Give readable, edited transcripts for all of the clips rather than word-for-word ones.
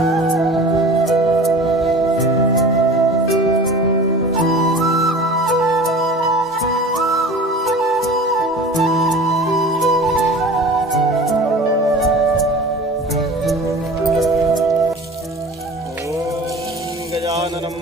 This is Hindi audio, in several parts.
गजाननं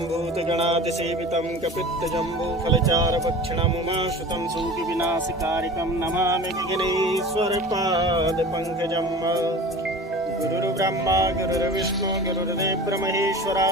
भूतगणातिसेवितं कपित्तजम्बूफलचारभक्षणमुमाश्रुतं सूर्यविनाशकारिकं नमामि विघ्नेश्वरपादपङ्कजं। गुरुर्ब्रह्मा गुरुर्विष्णु गुरुर्देवो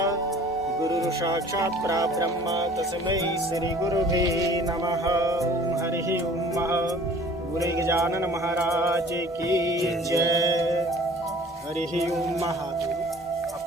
गुरुर्साक्षात् परब्रह्म तस्मै श्रीगुरुवे नमः। हरिः ओं। गुरु गजानन महाराज की जय। हरिः ओं। महादेव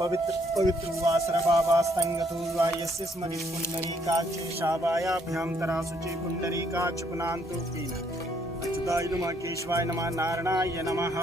पवित्र पवित्र वासर बाबा स्तंगतुवा यस्य स्मरित पुंडरीकाक्ष शावायाभ्यां तरासुचे पुंडरीकाक्ष पुनान्तु पीन। अच्युताय नमः केशवाय नमः नारायणाय नमः।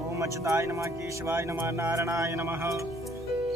ओम अच्युताय नमः केशवाय नमः नारायणाय नमः।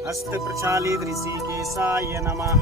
हस्त प्रचालित ऋषिकेशाय नमः।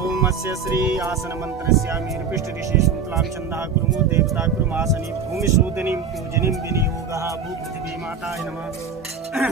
ओम अस्य श्री आसन मंत्रस्यामि पृष्ठ ऋषि शुक्लां छन्दः कुर्मो देवता कुर्मासनि भूमिशोधनीं पूजनीं विनियोगः भूपृथिवी माताय नमः।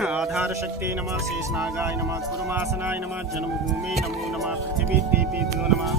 आधार शक्ति नमः। शेषनागाय नमः। कुर्मासनाय नमः। जन्मभूमे नमो नमः। पृथिवी देवीभ्यो नमः।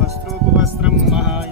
वस्त्रोपवस्त्रं महाय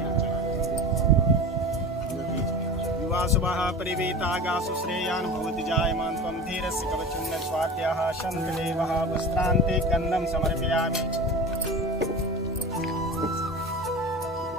युवाशुभः परिवेतागासु श्रेयान् भवति जायमान् त्वं धीरस्य कवचुन्न स्वाद्याः शन्तदेवः वस्त्रान्ते गन्धं समर्पयामि।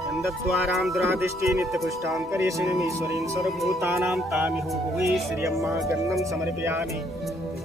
गन्धद्वारां दुरादिष्टि नित्यपुष्टां करिष्यमीश्वरीं सर्वभूतानां तामिहो भुवि श्रियम्मा गन्धं समर्पयामि।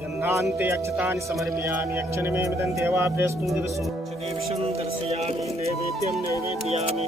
गन्धान्ते अक्षतानि समर्पयामि। अक्षणमेव दन्त्यवाप्यस्तुदिवसोच्छदेवशं दर्शयामि। नैवेद्यं नैवेद्यामि।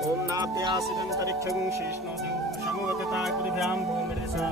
ॐ नाप्यासिदन्तरिक्षं शेषनो समवतता कृभ्यां भूमिर्दशा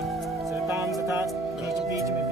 सतां तथा बीज में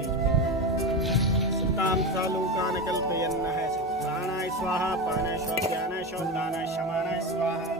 सतां तथा लोकान् कल्पयन्नः। प्राणाय स्वाहा पानाय स्वाहा ज्ञानाय स्वाहा दानाय शमानाय स्वाहा।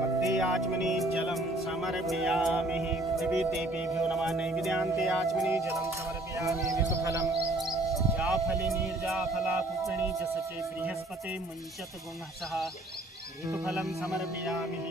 मध्ये आचमनी जलं समर्पयामि। पृथिवी देवीभ्यो नमः। नैवेद्यान्ते आचमनी जलं समर्पयामि। ऋतुफलं जाफली निर्जाफला पुष्पिणी जसचे बृहस्पति मुञ्चत गुणसः। ऋतुफलं समर्पयामि।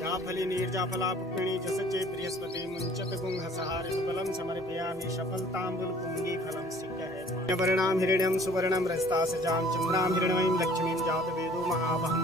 जाफली निर्जाफला पुष्पिणी जसचे बृहस्पति मुञ्चत गुणसः। ऋतुफलं समर्पयामि। सफलताम्बुल पुंगी फलं सिद्धः। वर्णां हिरण्यं सुवर्णं रजतासजां चन्द्रां हिरण्मयीं लक्ष्मीं जातवेदो महावहं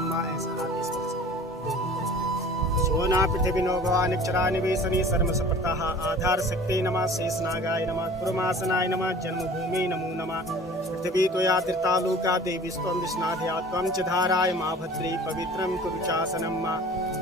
सोना पृथिवी नो भवानिक्षरा निवेशनी सर्वसप्रतः आधार शक्ति नमः। शेषनागाय नमः। कुर्मासनाय नमः। जन्मभूमि नमो नमः। पृथिवी त्वया धृता लोका देवी स्वं विष्णाध्या त्वं च धाराय मा भद्रे पवित्रं कुरु चासनं मा।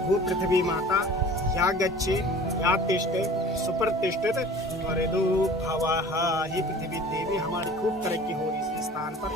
भूपृथिवी माता या गच्छे या तिष्ठे सुप्रतिष्ठित वरदो भवः। ही पृथ्वी देवी हमारी खूब तरक्की हो रही इस स्थान पर।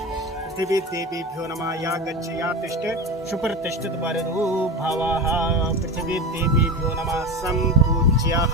पृथ्वी देवीभ्यो नमः। या गच्छे या तिष्ठे सुप्रतिष्ठित वरदो भवः। पृथ्वी देवीभ्यो नमः। संपूज्यः।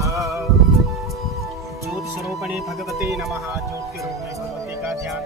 ज्योतिस्वरूपिणे भगवते नमः। ज्योतिरूप में भगवती का ध्यान।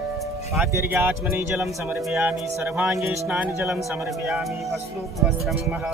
पाद्यर्घ्याचमनी जलं समर्पयामि। सर्वांगे स्नान जलं समर्पयामि। वस्त्रोपवस्त्रं महः।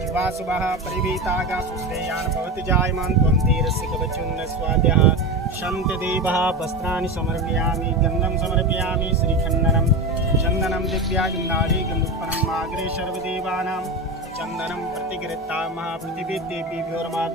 शिवाशुभः परिवेतागासु श्रेयान् भवति जायमान् त्वं धीरस्य कवचुन्न स्वाद्यः शन्तदेवः वस्त्राणि समर्पयामि। गन्धं समर्पयामि। श्रीचन्दनं चन्दनं दिव्यागन्धाढ्यगमुत्पन्नं माग्रे सर्वदेवानां चन्दनं प्रतिगृह्णामः। पृथिवी देवीभ्यो नमः।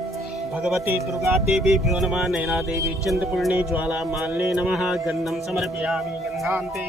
भगवती दुर्गा देवीभ्यो नमः। नयना देवी चन्द्रपूर्णे ज्वाला माल्ये नमः। गन्धं समर्पयामि। गन्धान्ते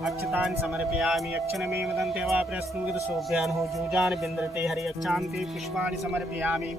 अक्षतानि समर्पयामि। अक्षणमेव दन्त्यवाप्यस्तुगतसोभ्यान् हो जोजान् बिन्द्रते हरि अक्षान्ते पुष्पाणि समर्पयामि।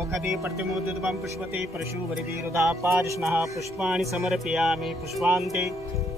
ओखदे प्रतिमोदितं पुष्पते परशुवरिवीरुधा पारिष्णः पुष्पाणि समर्पयामि। पुष्पान्ते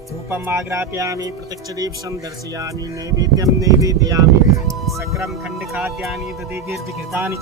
धूपम् आग्रापयामि। प्रत्यक्षदेवं दर्शयामि। नैवेद्यं नैवेदयामि। सक्रं खण्डखाद्यानि दधिघृतानि च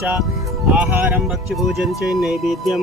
आहारं भक्ष्यभोजनं च नैवेद्यं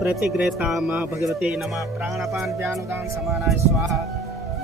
प्रतिगृह्णामः। भगवते नमः। प्राणपान व्यानुदान समानाय स्वाहा।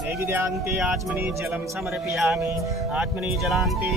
नैवेद्यान्ते आचमनी जलं समर्पयामि। आचमनी जलान्ते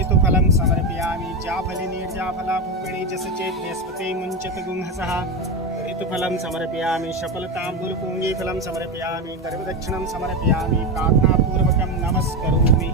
ऋतुफलं समर्पयामि। जाफली निर्जाफला पुष्पिणी जसचे बृहस्पति मुञ्चत गुंहसः। ऋतुफलं समर्पयामि। सफलताम्बूल पुंगी फलं समर्पयामि। दर्वदक्षिणं समर्पयामि। प्रार्थनापूर्वकं नमस्करोमि।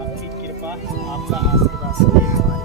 आपकी कृपा आपका आशीर्वाद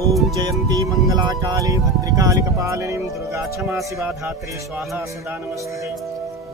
ओम जयंती मंगला काली भद्रकाली कपालिनी दुर्गा क्षमा शिवा धात्री स्वाहा सदा नमस्ते।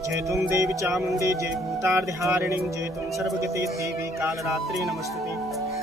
जयतुं देवी चामुण्डी जय भूतार्धहारिणीं जयतुं सर्वगते देवी कालरात्रि नमस्तुते।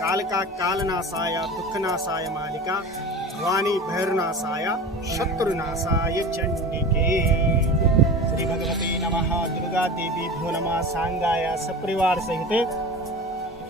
काल का कालनाशाय दुःखनाशाय मालिका भवानी भैरवनाशाय शत्रुनाशाय चण्डिके। श्री भगवते नमः। दुर्गा देवी भ्यो नमः। सांगाय सपरिवार सहित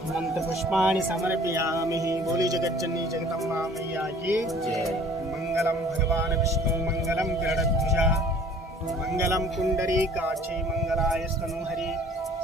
मंत्र पुष्पाणि समर्पयामि। बोली जगज्जननी जगदम्बा मैया की जय। मंगलम भगवान विष्णु मंगलम गरुड़ध्वजा मंगलम पुंडरीकाक्षी मंगलाय स्तनोहरि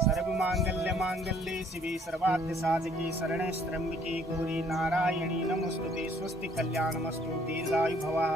सर्वमांगल्य मांगल्ये शिवे सर्वार्थ साधिके शरणे त्र्यंबके गौरी नारायणी नमोस्तुते। स्वस्ति कल्याणमस्तु दीर्घायु भवः।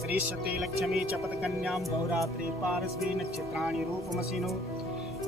श्रीशते लक्ष्मी चपतकन्यां बहुरात्रि पारस्वी नक्षत्राणि रूपमसिनो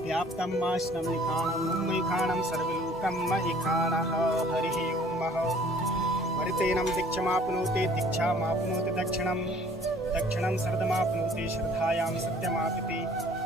व्याप्तं माश्नं निखाणं मुम्मैखाणं सर्वलोकं महिखाणः। हरिः ओं। वरितेनं दीक्षमाप्नोति दीक्षामाप्नोति दक्षिणं शरदमाप्नोति श्रद्धायां सत्यमापिति।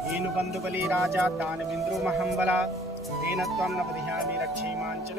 येनु बन्धुबली राजा दानवेन्द्रो बला तेन त्वं न बध्यामि रक्षेमाञ्चल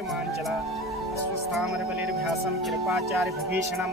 अस्वस्थामरबलिर्भ्यासं कृपाचार्य विभीषणं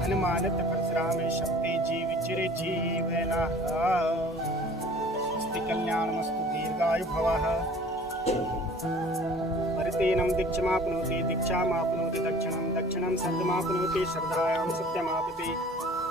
हनुमानत परशुरामे शक्ति जीव चिरजीवनः। स्वस्ति कल्याणमस्तु दीर्घायु भवः। परितेनं दीक्षमाप्नोति दीक्षामाप्नोति दक्षिणं शब्दमाप्नोति श्रद्धायां सत्यमापिति।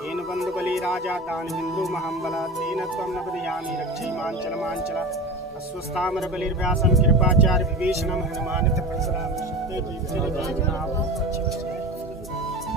येन बन्धुबली राजा दानवेन्द्रो महाबला तेन त्वं न बध्यामि रक्षेमाञ्चल अस्वस्थामरबलिर्भ्यासं कृपाचार्य विभीषणं हनुमानत परशुरामे शक्ति जीव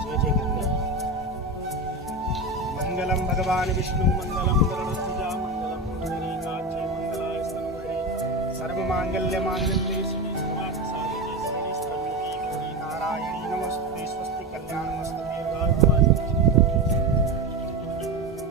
चिरजीवनः। मंगलम भगवान विष्णु मंगलम गरुड़ध्वजा मंगलम पुंडरीकाक्षी मंगलाय स्तनोहरि सर्वमांगल्य मांगल्ये शिवे सर्वार्थ साधिके शरणे त्र्यंबके गौरी नारायणी नमोस्तुते। स्वस्ति कल्याणमस्तु दीर्घायु भवः।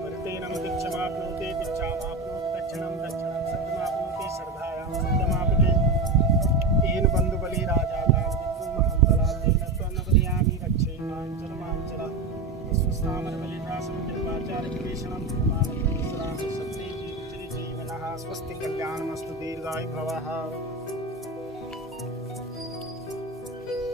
परितेनं दीक्षमाप्नोति दीक्षामाप्नोति दक्षिणं सत्यमाप्नोति श्रद्धायां सत्यमापिते। येन बन्धुबली राजा दानवेन्द्रो महाबला तेन त्वं न बध्यामि रक्षेमाञ्चल अस्वस्थामरबलिर्भ्यासं कृपाचार्य विभीषणं हनुमानत परशुरामे शक्ति जीव चिरजीवनः। स्वस्ति कल्याणमस्तु दीर्घायु भवः।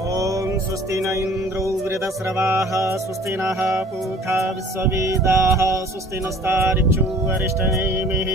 ओम स्वस्ति न इंद्रो वृद्धस्रवाः स्वस्ति नः पूषा विश्ववेदाः स्वस्ति नस्तार्क्ष्यो अरिष्टनेमिः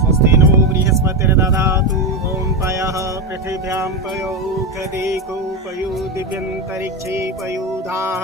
स्वस्ति नो बृहस्पतिर्दधातु ओं पयः पृथिव्यां पयोखदेको पयो दिव्यन्तरिक्षे पयोधाः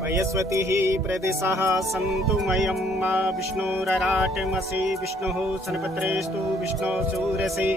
पयस्वतिः प्रदेशः सन्तु मयं मा विष्णुरराटमसि विष्णुः सनपत्रेस्तु विष्णुसूरसि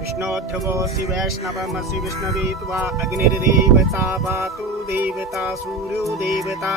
विष्णोध्रुवोऽसि वैष्णवमसि विष्णवे त्वा अग्निर्देवता वातु देवता सूर्यो देवता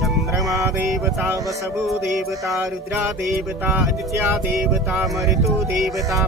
चंद्रमा देवता वसवो देवता रुद्रा देवता आदित्या देवता मरुतो देवता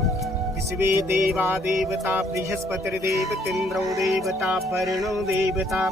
विश्वे देवा देवता बृहस्पतिर्देवतेन्द्रो देवता वरुणो देवता।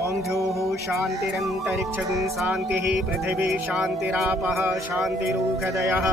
ओम द्योः शान्तिरन्तरिक्षगुं शान्तिः पृथिवी शान्तिरापः शान्तिरोषधयः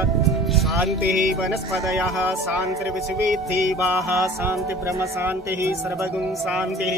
शान्तिः वनस्पतयः शान्तिर्विश्वे देवाः शान्तिर्ब्रह्म शान्तिः सर्वगुं शान्तिः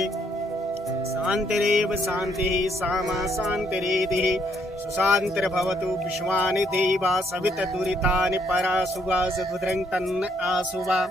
शान्तिरेव शान्तिः सामा शान्तिरेधिः सुशान्तिर्भवतु विश्वानि देवा सवित दुरितानि पराशुवा सद्भद्रं तन्न आशुवा।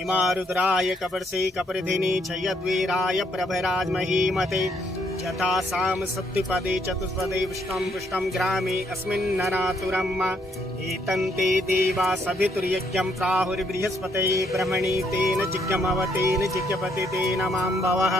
इमा रुद्राय कपर्षे कपर्धिनी च यद्वीराय प्रभराजमहीमते यथा साम सप्तपदे चतुष्पदे विष्णुं पुष्टं ग्रामे अस्मिन्ननातुरम् एतन्ते देवा सवितुर्यज्ञं प्राहुर्बृहस्पतये ब्रह्मणि तेन जिज्ञमवतेन जिज्ञपति तेन मां भवः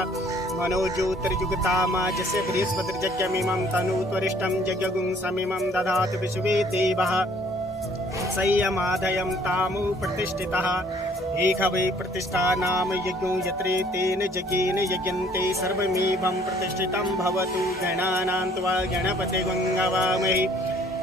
मनोज्योतिर्युगतामाजस्य बृहस्पतिर्यज्ञमिमं तनूत्वरिष्ठं यज्ञगुं समिमं दधातु विश्वे देवः संयमादयं तामु प्रतिष्ठितः एकवे प्रतिष्ठा नाम यज्ञो यत्रे तेन यज्ञेन यज्ञन्ते सर्वमेवं प्रतिष्ठितं भवतु। गणानां त्वा गणपतिगुं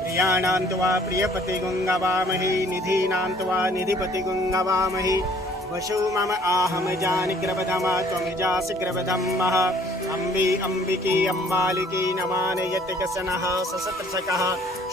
प्रियाणां त्वा प्रियपतिगुं निधीनां त्वा निधिपतिगुं वशो मम आहम जानिग्रवधमा त्वमिजासि ग्रवधम्मः अम्बे अम्बिके अम्बालिके नमानयतिकसनः सशतृषकः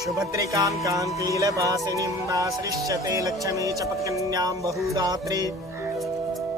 सुभद्रिकां कान्तिलवासिनीं नाश्रिष्यते लक्ष्मी चपत्कन्यां बहुरात्रि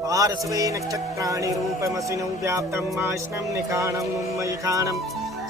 पार्श्वे नक्षत्राणि रूपमसिनो व्याप्तं माष्णं निखाणं मुम्मयिखाणं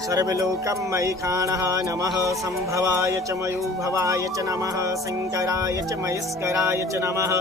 सर्वलोकं मयिखाणः नमः संभवाय च मयोभवाय च नमः शङ्कराय च महेश्वराय च नमः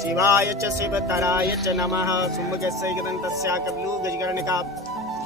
शिवाय च शिवतराय च नमः शुम्भकस्य गदन्तस्य कपिलो गजकर्णिका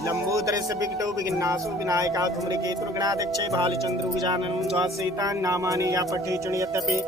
लंबोदरस्य विकटो विघ्नासो विनायका धूम्रकेतुर्गणाध्यक्षे भालचंद्रो गजाननं द्वादशैतानि नामानि या पठे चुण्यत्यपि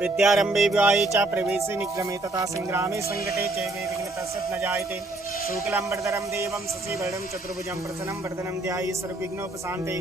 विद्यारंभे विवाहे च प्रवेशे निक्रमे तथा संग्रामे संकटे चैवे विघ्नतस्य न जायते शुक्लं वरदरं देवं शशिवर्णं चतुर्भुजं प्रसन्नं वरदनं ध्याये सर्वविघ्नोपशान्ते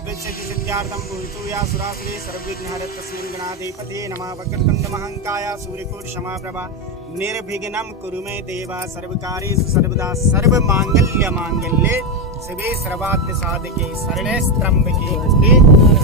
अभिष्यति सिद्ध्यार्थं भूतो या सुरासुरे सर्वविघ्नहर तस्मिन् गणाधिपतये नमः वक्रतुण्ड महाकाय सूर्यकोटिसमप्रभा निर्विघ्नं कुरु मे देवा सर्वकार्येषु सर्वदा सर्वमांगल्ये शिवे सर्वार्थ साधके शरणे त्र्यंबके गौरी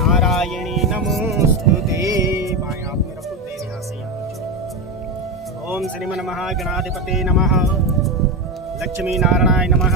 नारायणी नमोस्तुते। ओम श्रीमन महागणाधिपते नमः लक्ष्मी नारायणाय नमः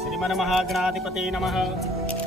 श्रीमन महागणाधिपते नमः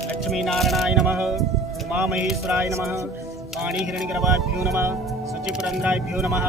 लक्ष्मी नारायणाय नमः उमा महेश्वराय नमः पाणी हिरण्यगर्भाभ्यो नमः शुचिपुरंद्राभ्यो नमः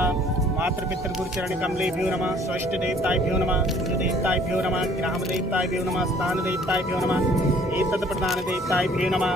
मातृपितृगुरुचरण कमलेभ्यो नमः स्वस्थ देवताभ्यो नमः देवताभ्यो नमः ग्राम देवताभ्यो नमः स्थान देवताभ्यो नमः एतत् प्रधान देवताभ्यो नमः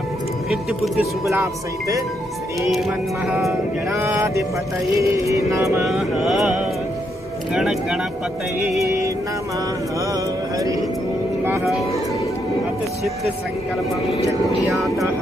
रिद्धि बुद्धि शुभलाभ सहित श्रीमन्महागणाधिपतये नमः गण गणपतये नमः हरि ओम अथ सिद्ध संकल्पं चक्रियातः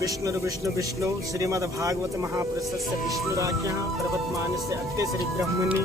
विष्णु विष्णु विष्णु श्रीमद्भागवत महापुरुषस्य विष्णुराज्ञः पर्वतमानस्य अद्य श्री ब्रह्मणि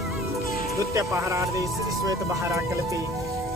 द्वितीय पहारार्धे श्री श्वेत बहाराकल्पे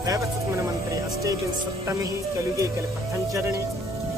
दैवसत्मन मंत्रे अष्टविंशत्तमे कलियुगे कल्पप्रथम चरणे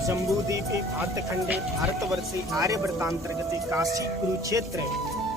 जम्बूद्वीपे भारतखंडे भारतवर्षे आर्यवर्तांतर्गते काशी कुरुक्षेत्रे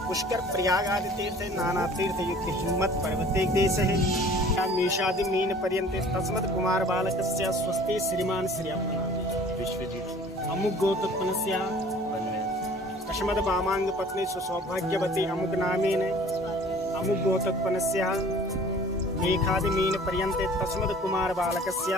पुष्कर प्रयाग आदि तीर्थे नाना तीर्थ युक्त हिम्मत पर्वते देश है मेषादि मीन पर्यंते तस्मत् कुमार बालकस्य स्वस्ति श्रीमान श्री अपना विश्वजीत अमुक गोत्रोत्पन्नस्य कश्मद वामांग पत्नी सुसौभाग्यवती अमुक नामेन अमुक गोत्रोत्पन्नस्य मेघादि मीन पर्यंते तस्मद कुमार बालकस्य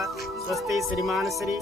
स्वस्ति श्रीमान श्री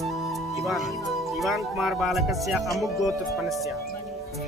इवान कुमार बालकस्य अमुक गोत्रोत्पन्नस्य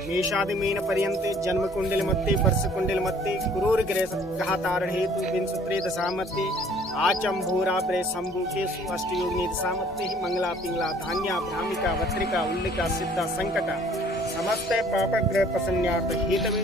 मेषादि मीन पर्यंते जन्म कुंडल मत्ते वर्ष कुंडल मत्ते क्रूर ग्रह घातारण हेतु विंशुत्रे दशा मत्ते आचंभूरा प्रे शंभुकेशु अष्टयोगिनी दशा मत्ते मंगला पिंगला धान्या भ्रामिका वत्रिका उल्लिका सिद्धा संकटा समस्त पाप ग्रह प्रसन्नार्थ हेतवे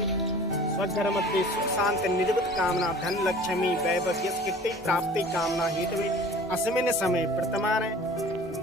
स्वघर मत्ते सुख शांत निर्वृत कामना धन लक्ष्मी वैभव यश कीर्ति प्राप्ति कामना हेतवे अस्मिन् समय वर्तमान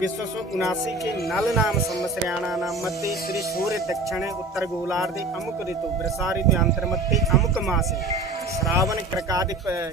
विश्वसो 79 के नल नाम संवत्सराणां नाम मध्य श्री सूर्य दक्षिण उत्तर गोलार्धे अमुक ऋतु वृषा ऋतु अंतर्मध्ये अमुक मासे श्रावण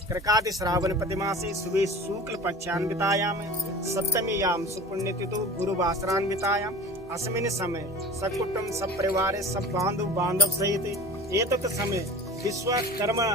कृकादि श्रावण प्रतिमासे शुभे शुक्ल पक्षान्वितायां सप्तमीयां सुपुण्यतिथौ गुरुवासरान्वितायां अस्मिन् समय सकुटुंब सपरिवार सब बांधव सहित एतत् समय विश्वकर्मा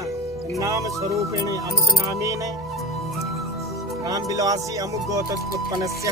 नाम स्वरूपेण अमुक नामेन राम विलासी अमुक गोत्रोत्पन्नस्य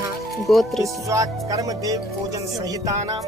विश्वकर्म देव पूजन सहितानां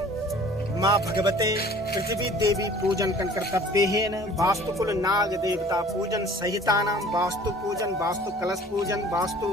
माँ भगवते पृथ्वी देवी पूजन कर्तव्येन वास्तुकुल नाग देवता पूजन सहितानां वास्तु पूजन वास्तु कलश पूजन वास्तु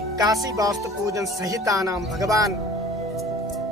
81 वास्तु पूजन सहितानां भगवान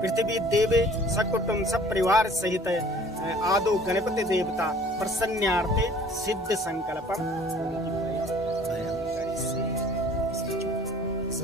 पृथ्वी देवे सकुटुंब सपरिवार सहित आदौ गणपति देवता प्रसन्नार्थे सिद्ध संकल्पम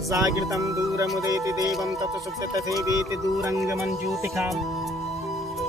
जागृतं दूरमुदेति देवं तत् सुप्त तथैवेति दूरंगमं ज्योतिखां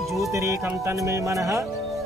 ज्योतिरेकं तन्मे मनः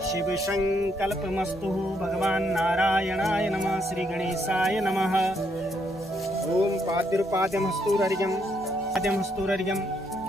शिव संकल्पमस्तु। भगवान नारायणाय नमः श्री गणेशाय नमः। ओम पाद्यरूपाद्यमस्तुरर्घ्यं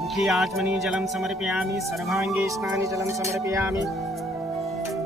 मुखे आत्मनि जलं समर्पयामि सर्वांगे स्नानि जलं समर्पयामि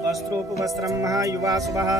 वस्त्रोपवस्त्रं युवा शुभः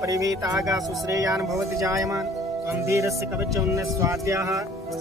परिवेतागासु श्रेयान् भवति जायमान गंभीरस्य कवचोन्न स्वाद्याः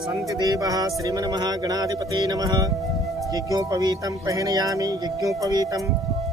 सन्ति देवः श्रीमन्महागणाधिपते नमः। यज्ञोपवीतं पहनयामि यज्ञोपवीतं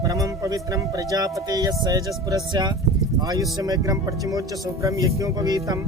परमं पवित्रं प्रजापते यस्सैजस्पुरस्य आयुष्यमेग्रं प्रचिमोच्च शुभ्रं यज्ञोपवीतं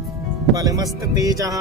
बलमस्त तेजः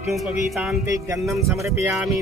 यज्ञोपवीतान्ते गन्धं समर्पयामि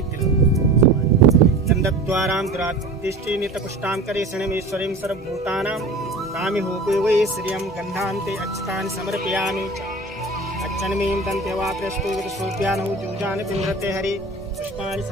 गन्धद्वारां दुरादिष्टे नित्यपुष्टां करेशनमेश्वरीं सर्वभूतानां कामिहोपवै श्रियं गन्धान्ते अक्षतानि समर्पयामि अच्छन्मीं दन्त्यवाप्रस्तुगतसोऽप्यानौ जूजानि पिन्द्रते हरि पुष्पाणि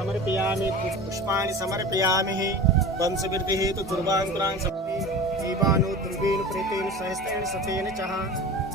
समर्पयामि वंशवृद्धिः तु दुर्वाङ्कुरान् सप्ति देवानो दुर्वेण प्रेतेन सहस्रेण शतेन च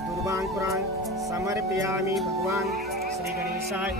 दुर्वाङ्कुरान् समर्पयामि भगवान् श्रीगणेशाय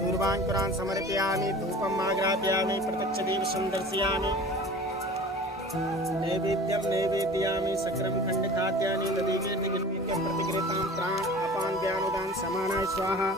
दुर्वाङ्कुरान् समर्पयामि धूपम् आग्रापयामि प्रत्यक्षदेव सन्दर्शयामि नैवेद्यं नैवेद्यामि सकरं खण्डखाद्यानि दधिकीर्तिगीर्तिं प्रतिगृहीतां प्राण अपान व्यानुदान समानाय स्वाहा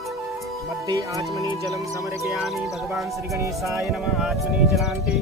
मध्ये आचमनी जलं समर्पयामि भगवान् श्रीगणेशाय नमः आचमनी जलान्ते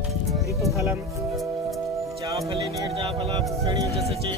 ऋतुफलं जाफले निर्जाफला पुष्पणी जसचे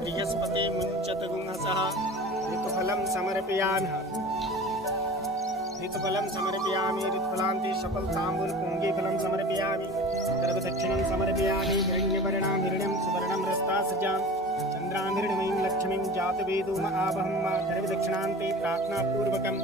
बृहस्पते मुञ्चत गुंहसः ऋतुफलं समर्पयामि ऋतुफलान्ते सफलताम्बूल पुङ्गीफलं समर्पयामि सर्वदक्षिणं समर्पयामि हिरण्यवर्णां हिरण्यं सुवर्णं रस्तासज्जां चन्द्रां हिरण्यमयीं लक्ष्मीं जातवेदोम आवहं मा सर्वदक्षिणान्ते प्रार्थनापूर्वकं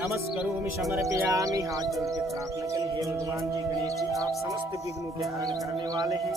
नमस्करोमि समर्पयामि। हाथ जोड़ के प्रार्थना के लिए हे भगवान जी गणेश जी आप समस्त विघ्नों के हरण करने वाले हैं।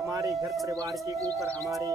हमारे घर परिवार के ऊपर हमारे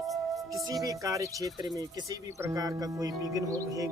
किसी भी कार्य क्षेत्र में किसी भी प्रकार का कोई विघ्न हो हे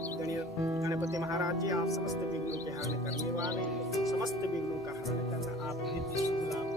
गणपति महाराज जी आप समस्त विघ्नों के हरण करने वाले हैं। समस्त विघ्नों का हरण करना आप रिद्धि शुभ लाभ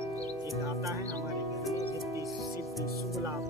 ये दाता है हमारे घर में रिद्धि सिद्धि शुभ लाभ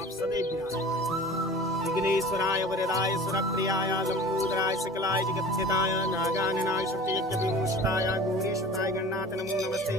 आप सदैव विराजमान। विघ्नेश्वराय वरदाय सुरप्रियाय लंबोदराय सकलाय जगद्धिताय नागाननाय श्रुतियज्ञविभूषिताय गौरीशताय गणनाथ नमो नमस्ते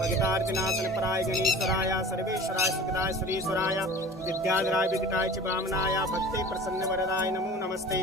भगतार्तिनाशन पराय गणेश्वराय सर्वेश्वराय सुखदाय सुरेश्वराय विद्याधराय विकटाय च वामनाय भक्ते प्रसन्न वरदाय नमो नमस्ते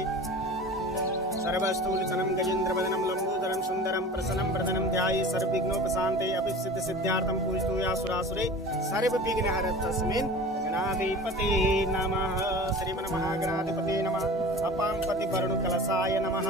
सर्वस्थूलचनं गजेन्द्रवदनं लंबोदरं सुन्दरं प्रसन्नं वरदनं ध्याये सर्वविघ्नोपशान्ते अभिसिद्ध सिद्ध्यार्थं पूजितो यासुरासुरे सर्वविघ्नहरं तस्मिन् गणाधिपते नमः। श्रीमन्महागणाधिपते नमः। अपां पतिवरुणकलशाय नमः।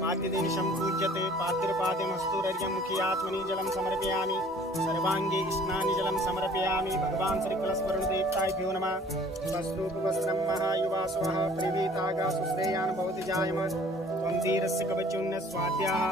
पाद्यदेशं पूज्यते पाद्यपाद्यमस्तुरर्यं मुखे आत्मनि जलं समर्पयामि सर्वांगे स्नानि जलं समर्पयामि भगवान् श्रीकलशवरुणदेवताभ्यो नमः। वस्त्रोपवस्त्रं महायुवा स्वः प्रेवेतागा सुश्रेयान् भवति जायमान त्वं धीरस्य कवचोन्न स्वाद्याः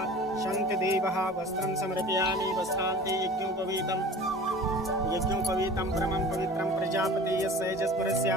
शन्तिदेवः वस्त्रं समर्पयामि वस्त्रान्ते यज्ञोपवीतं परमं पवित्रं प्रजापते यस्सहजस्परस्य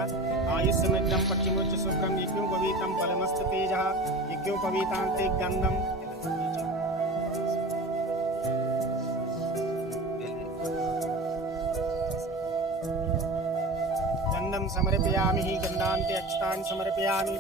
आयुष्यमिदं पक्षिमुच्च शुभ्रं यज्ञोपवीतं फलमस्ततेजः यज्ञोपवीतान्ते गन्धं समर्पयामि गन्धान्ते अक्षतानि समर्पयामि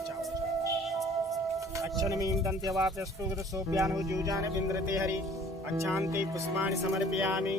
अच्छनमीं दन्त्यवाप्यस्तुगतसोऽप्यानौ जूजानि विन्द्रते हरि अच्छान्ते पुष्पाणि समर्पयामि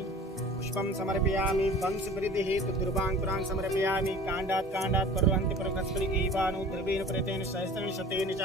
पुष्पं समर्पयामि वंशवृद्धिः तु दुर्वाङ्कुरान् समर्पयामि काण्डात् पर्वन्ति पर्वस्परि एवानो द्रवेण प्रेतेन सहस्रेण शतेन च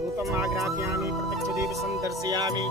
धूपम् आग्रापयामि प्रत्यक्षदेव सन्दर्शयामि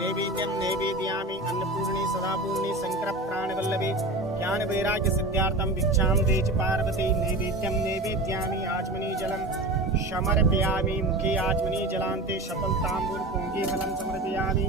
नैवेद्यं नैवेद्यामि अन्नपूर्णे सदापूर्णे शङ्करप्राणवल्लभे ज्ञानवैराग्य सिद्ध्यार्थं भिक्षां देच पार्वती नैवेद्यं नैवेद्यामि आचमनी जलं समर्पयामि मुखे आचमनी जलान्ते सफलताम्बूल पुङ्गीफलं समर्पयामि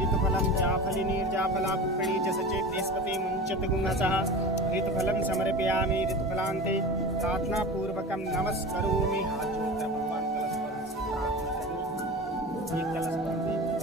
ऋतुफलं जाफली निर्जाफला पुष्पणी च सचे बृहस्पति मुञ्चत गुंहसः ऋतुफलं समर्पयामि ऋतुफलान्ते प्रार्थनापूर्वकं नमस्करोमि। हाथ जोड़कर भगवान कलशवरुण से प्रार्थना करें।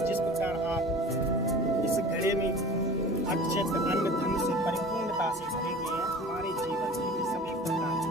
जिस प्रकार आप इस घड़े में अक्षत अन्न धन से परिपूर्णता से भरे हुए हैं हमारे जीवन में भी सभी प्रकार की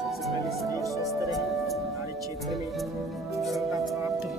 सबसे पहले शरीर स्वस्थ रहे हमारे क्षेत्र में कुशलता प्राप्त हो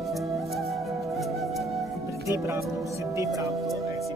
वृद्धि प्राप्त हो सिद्धि प्राप्त हो ऐसी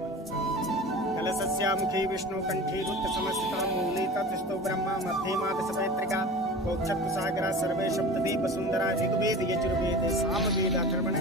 कलशस्य मुखे विष्णु कंठे रुद्र समस्ता मूले तत्स्थो ब्रह्मा मध्ये मादश पैत्रिका कोक्षत्सागरा सर्वे सप्तदी वसुंधरा ऋग्वेद यजुर्वेद सामवेद अथर्वण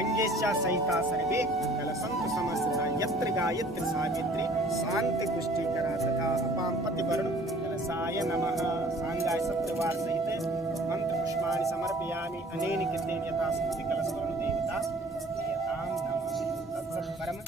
अंगेश्च सहिता सर्वे कलशंत समस्ता यत्र गायत्री सावित्री शांति पुष्टिकरा तथा अपां पतिवरुण कलशाय नमः। सांगाय सप्तवार सहित मंत्र पुष्पाणि समर्पयामि अनेन कृतेन यथा शक्ति कलशवरुण देवता प्रियतां नमः। तत्सत् परम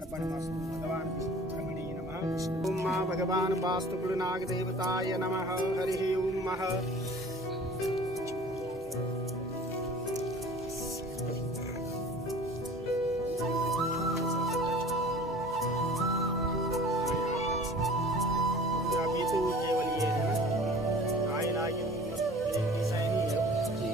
अर्पणमस्तु भगवान् ब्रह्मणे नमः। ओम मा भगवान् वास्तुकुलनाग देवताय नमः। हरिः ओम मः।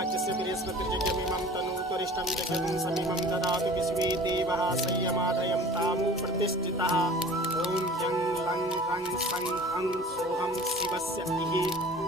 वाचस्य बृहस्पतिर्यज्ञमिमं तनूत्वरिष्टं यज्ञं समिमं ददातु विश्वे देवः संयमादयं तामु प्रतिष्ठितः। ॐ यं लं रं सं हं सोऽहं शिवस्य इहि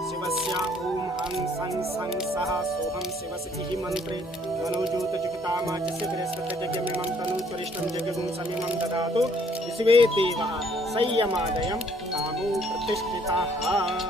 शिवस्य ॐ हं सं सं सः सोऽहं शिवस्य इहि मन्त्रे मनोज्योतजुगतामाचस्य बृहस्पतिर्यज्ञमिमं तनूत्वरिष्टं यज्ञं समिमं ददातु विश्वे देवः संयमादयं तामु प्रतिष्ठितः।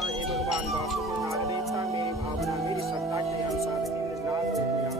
हे भगवान वास्तु नागदेवता, मेरी भावना मेरी श्रद्धा के अनुसार नाग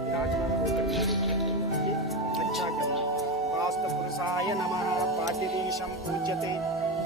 विराजमान होकर मेरी अच्छा करना। वास्तु पुरुषाय नमः। पाद्यदेशं पूज्यते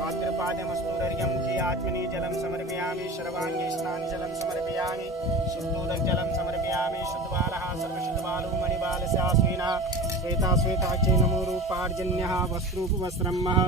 भाद्रपाद्यमस्तूर्यं मुखे आत्मनि जलं समर्पयामि। सर्वाङ्गे स्नानि जलं समर्पयामि। शुद्धोदक जलं समर्पयामि। शुद्धबालः सर्वशुद्धबालो मणिबालस्य आश्विनः श्वेता श्वेताक्षे नमो रूपार्जन्यः वस्त्रूपवस्त्रमः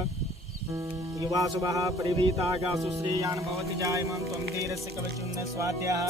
युवाशुभः परिभीतागासु श्रेयान् भवति जायमां त्वं धीरस्य कवचुन्न स्वाद्यः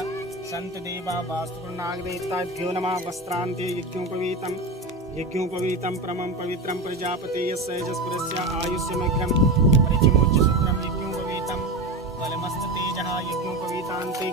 सन्त देवा वास्तुनागदेवताभ्यो नमः। वस्त्रान्ते यज्ञोपवीतं परमं पवित्रं प्रजापते यस्यजस्पुरस्य आयुष्यमग्रं परिचिमोच्य सूत्रं यज्ञोपवीतं बलमस्ततेजः यज्ञोपवीतान्ते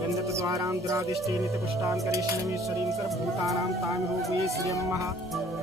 गन्धद्वारां दुरादिष्टे नित्यपुष्टां करिष्यमीश्वरीं सर्वभूतानां तामिहो वे श्रियम्मः।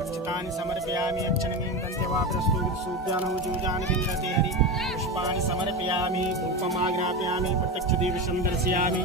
अक्षतानि समर्पयामि। अक्षणमीं दन्त्यवाप्रस्तुसूद्यानो जुजानि विन्दते हरि पुष्पाणि समर्पयामि। धूपमाग्रापयामि। प्रत्यक्षदेवं दर्शयामि।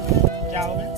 क्या हो गया?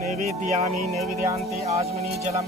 नैवेद्यामि। नैवेद्यान्ते आचमनी जलम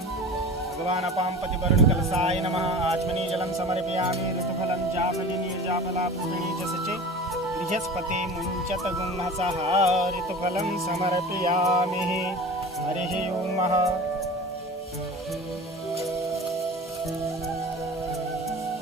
भगवान अपां पतिवरुण कलशाय नमः। आचमनी जलम समर्पयामि। ऋतुफलं जाफलिनी जाफला पुष्पिणी जसचे बृहस्पति मुञ्चत गुंहसः ऋतुफलं समर्पयामि। हरिः ओम।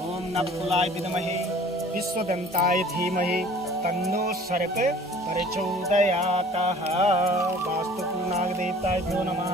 ओम नवकुलाय विद्महे विश्वदन्ताय धीमहि तन्नो सर्प प्रचोदयातः। वास्तुनागदेवताभ्यो नमः।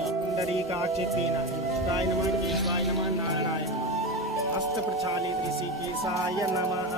पुण्डरीकाक्षेपेन शिवाय नमः। केशवाय नमः। नारायणाय नमः। हस्तप्रक्षालित ऋषिकेशाय नमः।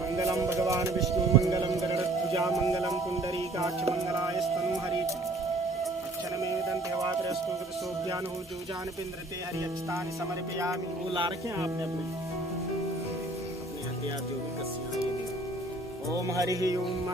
मंगलम भगवान विष्णु मंगलम गरुड़ध्वजा मंगलम पुंडरीकाक्ष मंगलाय स्तनुहरि अक्षरमेव दंत्यवात्रस्तुगतसोभ्यान हो जुजान पिंद्रते हरि अक्षतानि समर्पयामि। वो ला रखे हैं आपने अपने हथियार जो भी कस्या ये देखो। ओम हरिः ओम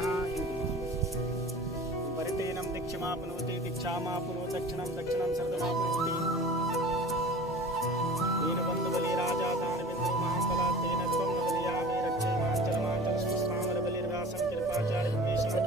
परितेनम दीक्षमापनोति दीक्षामापनो दक्षिणं दक्षिणं सर्वमापनोति। येन बंधुबली राजा दानवेन्द्रो महाबला तेन त्वं बलियामि। रक्षे मांचल सुस्नामर बलिर्व्यासं कृपाचार्य विभीषणं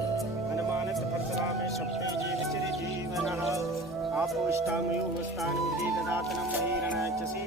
हनुमानत परशुरामे सप्ते जीवचिर जीवनः। आपोष्टामयो वस्तान उर्वी ददातनं महीरणाचसि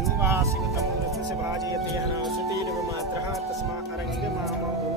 जुवा शिवतमो रथस्य भाजयते हनासुतीरिव मात्रः तस्मा अरङ्गमामहो।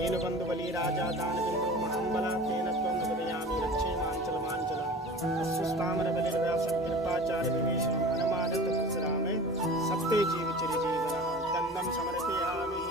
येन बंधुबली राजा दानवेन्द्रो महाबला तेन त्वं बलियामि। रक्षे मांचल सुस्तामर बलिर्व्यासं कृपाचार्य विभीषणं हनुमानत परशुरामे सप्ते जीवचिर जीवनः। गन्धं समर्पयामि।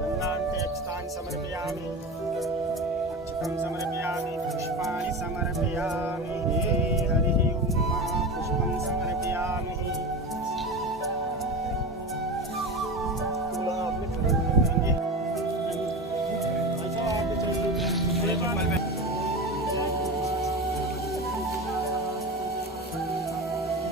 गन्धान्ते अक्षतानि समर्पयामि। अक्षतं समर्पयामि। पुष्पाणि समर्पयामि। हरिः ओम। पुष्पं समर्पयामि।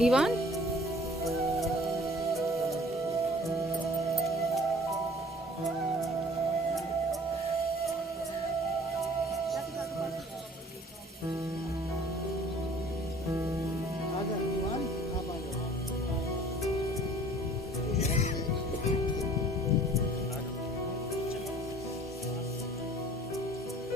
Ivan?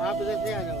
आप इधर से आ जाओ।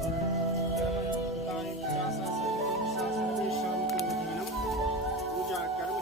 पूजा कर्म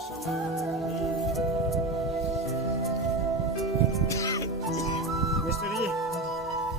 मिस्टर जी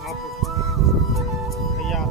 आप भैया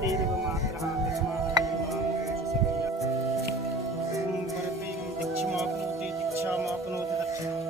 तेरिव मात्रः वरते दीक्षामाप्नोति दीक्षामाप्नोति दक्षिणं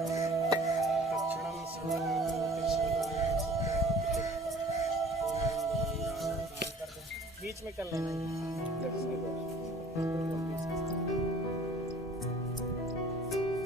बीच में कर लेना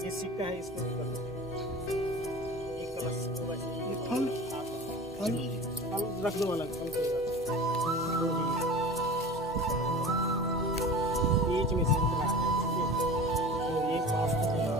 ये सिक्का है, इसको भी कर लो। एक कलश को बस ये फल फल फल रख दो अलग, फल को दो बीच में संतरा है, तो ये पास को लगा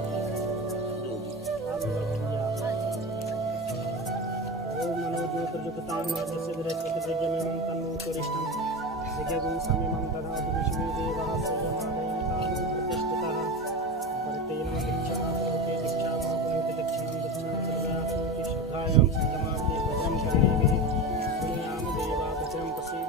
ओम मनोज्योतिर्जुगतार्माजस्य बृहस्पतिर्यमेनं तन्नोतरिष्ठं यज्ञगुं समिमं ददातु विश्वे देवः संयमादयं तान् प्रतिष्ठितः परतेन दीक्षामाप्नोति दीक्षामाप्नोति दक्षिणं दक्षिणाचलयास्मृति श्रद्धायां सत्यमार्गे भद्रं कर्णेभिः शृणुयाम देवा भद्रं पश्येम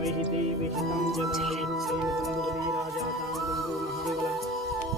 वैहि देवी हितं जगन्नेन बन्धुबलीराजातां बन्धु महाबला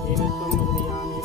येन त्वं मदयामि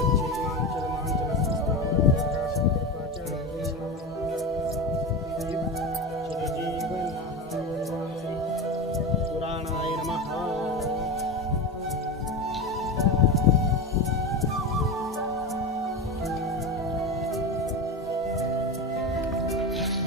पुराणाय नमः।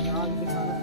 नाग दिखाना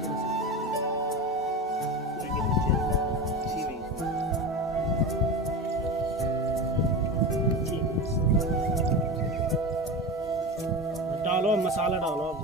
डालो, मसाला डालो, अब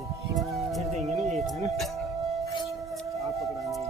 फिर देंगे ना, ये है ना, आप पकड़ाने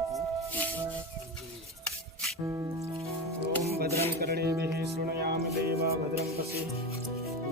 ओम भद्रं कर्णेभिः शृणुयाम देवा भद्रं पश्येम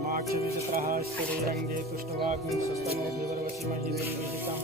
माक्षविचित्रः स्थिरैरङ्गे तुष्टवाग्ं स्वस्तनोभिर्वसीमहि देवहितं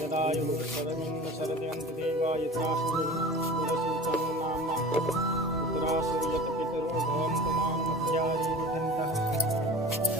यदायुः शरदिन्दु शरदयन्ति देवा यत्रासुरसूतं नाम्ना उत्तरासुर्यतपितरो भवन्तु मां मध्यारीरिदन्तः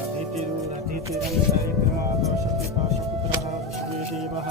अधीतिरुदधीतिरन्तरित्रमादर्शपिताशपुत्रः विश्वे देवः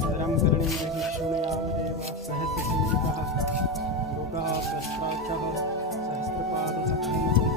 भद्रं कर्णेभिः शृणुयाम देवा सहस्रसूरितः मृगः सहस्राक्षः सहस्रपादसखण्डं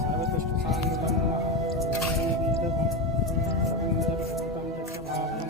सर्वतुष्टसाङ्गं नः रवीदभं रवीन्द्रभूतं यक्षभागं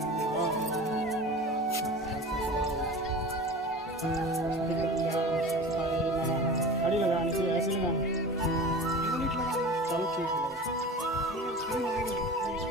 खड़ी लगानी थी, ऐसे लगानी, चलो ठीक है,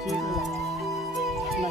ठीक है अपना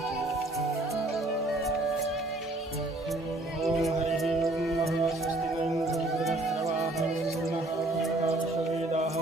ओम हरि ओम नमः स्वस्ति न इंद्रियवृतस्रवाः स्वस्तिनः पूर्वा विश्ववेदाः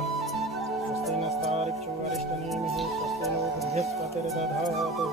स्वस्ति नस्तार्क्ष्यो अरिष्टनेमिः स्वस्ति नो बृहस्पतिर्दधातु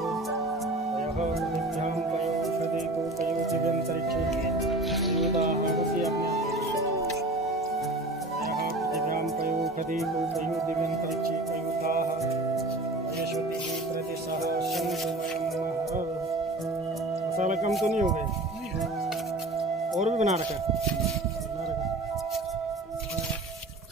यः पृथिव्यां पयोषधेतो पयोदिव्यन्तरिक्षे पयोदाः उसी अपने यः पृथिव्यां पयोषधेतो पयोदिव्यन्तरिक्षे पयोदाः पयोषधि प्रतिशः शन्तु मसाला कम तो नहीं हो गया, और भी बना रखा है।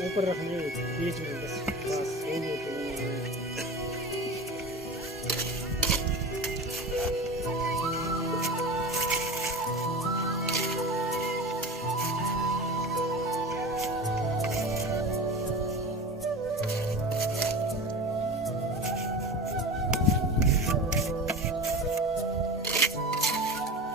ऊपर रखने बीच में बस हो गया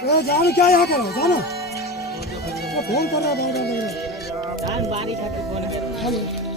तो जानो क्या यहाँ करो जानो फोन कर रहा है बारी खाते फोन